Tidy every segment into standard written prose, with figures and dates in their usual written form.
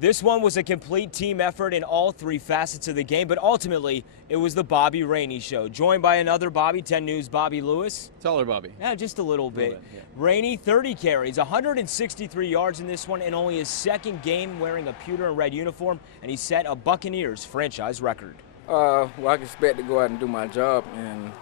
This one was a complete team effort in all three facets of the game, but ultimately it was the Bobby Rainey show. Joined by another Bobby, 10 News Bobby Lewis. Taller Bobby. Yeah, just a little bit. Yeah. Rainey, 30 carries, 163 yards in this one, and only his second game wearing a pewter and red uniform, and he set a Buccaneers franchise record. Well, I can expect to go out and do my job, and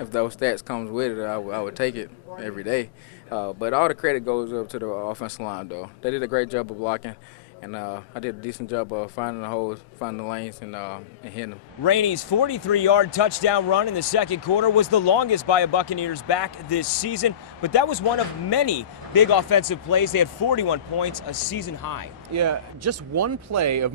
if those stats comes with it, I would take it every day. But all the credit goes up to the offensive line, though. They did a great job of blocking. And I did a decent job of finding the holes, finding the lanes, and hitting them. Rainey's 43-yard touchdown run in the second quarter was the longest by a Buccaneers back this season, but that was one of many big offensive plays. They had 41 points, a season high. Yeah, just one play of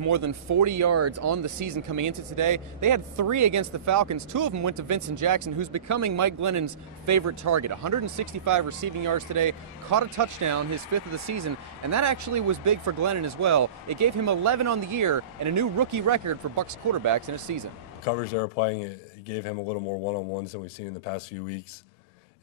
more than 40 yards on the season coming into today. They had 3 against the Falcons. 2 of them went to Vincent Jackson, who's becoming Mike Glennon's favorite target. 165 receiving yards today, caught a touchdown, his 5th of the season, and that actually was big for Glennon as well. It gave him 11 on the year and a new rookie record for Bucs quarterbacks in a season. Coverage they were playing, it gave him a little more one-on-ones than we've seen in the past few weeks.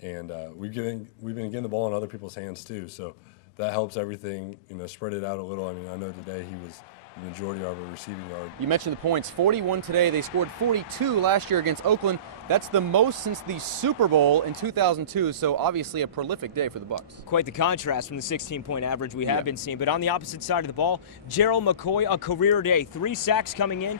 And we've been getting the ball in other people's hands too, so that helps everything, spread it out a little. I mean, I know today he was the majority of our receiving yard. You mentioned the points, 41 today. They scored 42 last year against Oakland. That's the most since the Super Bowl in 2002, so obviously a prolific day for the Bucs. Quite the contrast from the 16-point average we have been seeing. But on the opposite side of the ball, Gerald McCoy, a career day, 3 sacks coming in.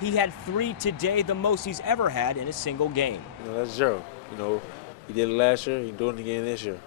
He had 3 today, the most he's ever had in a single game. That's Gerald. He did it last year. He's doing it again this year.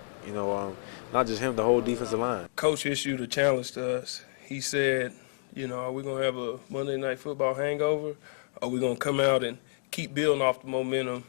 Not just him, the whole defensive line. Coach issued a challenge to us. He said, are we going to have a Monday Night Football hangover? Or are we going to come out and keep building off the momentum,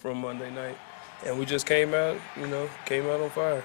from Monday night? And we just came out on fire.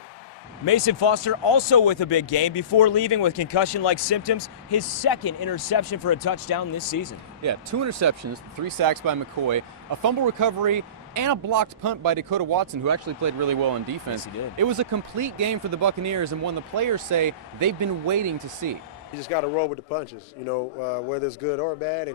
Mason Foster also with a big game before leaving with concussion-like symptoms, his second interception for a touchdown this season. Yeah, 2 interceptions, 3 sacks by McCoy, a fumble recovery, and a blocked punt by Dakota Watson, who actually played really well on defense. Yes, he did. It was a complete game for the Buccaneers, and one the players say they've been waiting to see. You just got to roll with the punches, whether it's good or bad.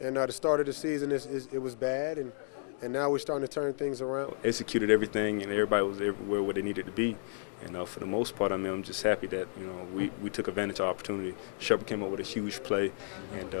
And the start of the season, it was bad, and now we're starting to turn things around. Executed everything, and everybody was everywhere where they needed to be. And for the most part, I'm just happy that we took advantage of our opportunity. Shepard came up with a huge play, and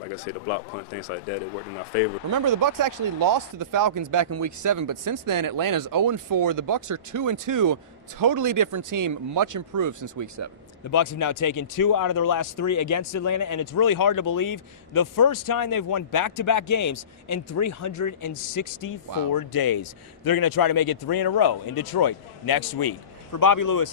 like I said, the block punt, things like that, it worked in our favor. Remember, the Bucs actually lost to the Falcons back in Week 7, but since then, Atlanta's 0-4. The Bucs are 2-2. Totally different team, much improved since Week 7. The Bucs have now taken 2 out of their last 3 against Atlanta, and it's really hard to believe the first time they've won back-to-back games in 364 days. They're going to try to make it 3 in a row in Detroit next week. For Bobby Lewis,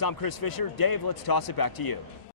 I'm Chris Fisher. Dave, let's toss it back to you.